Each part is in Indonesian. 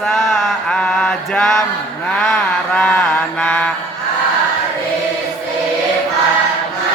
asa ajam ngarana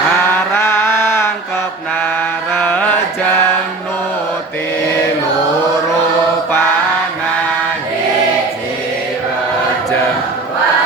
ngarangkepna rejeng nu tilu rupana hiji rejeng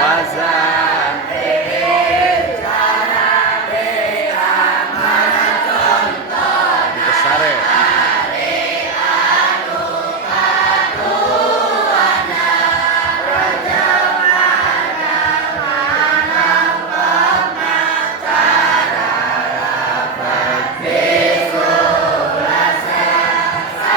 wazan dikesare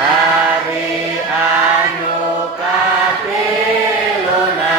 hari anu kapiluna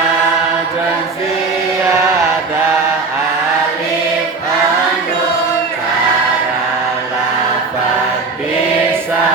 jeung siada alif anu cara lafaz bisa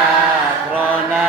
krona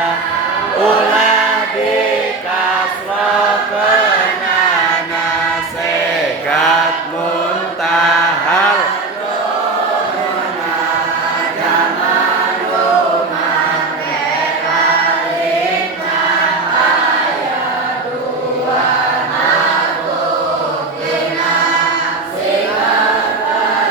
ulah dikasrokeunana segat muntahal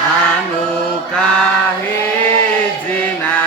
anu kahijina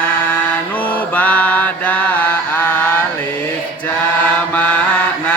nu bada alif jamana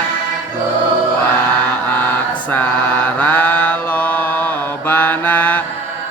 dua aksara lobana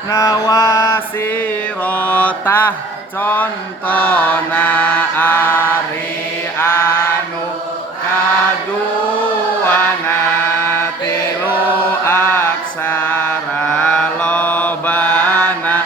nawasirotah contona ari anu kaduana tilu aksara lobana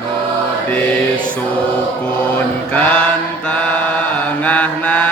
nu disukunkeun tengahna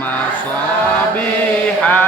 masobiha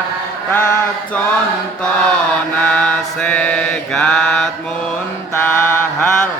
tak contona segat muntahal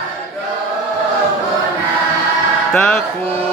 teku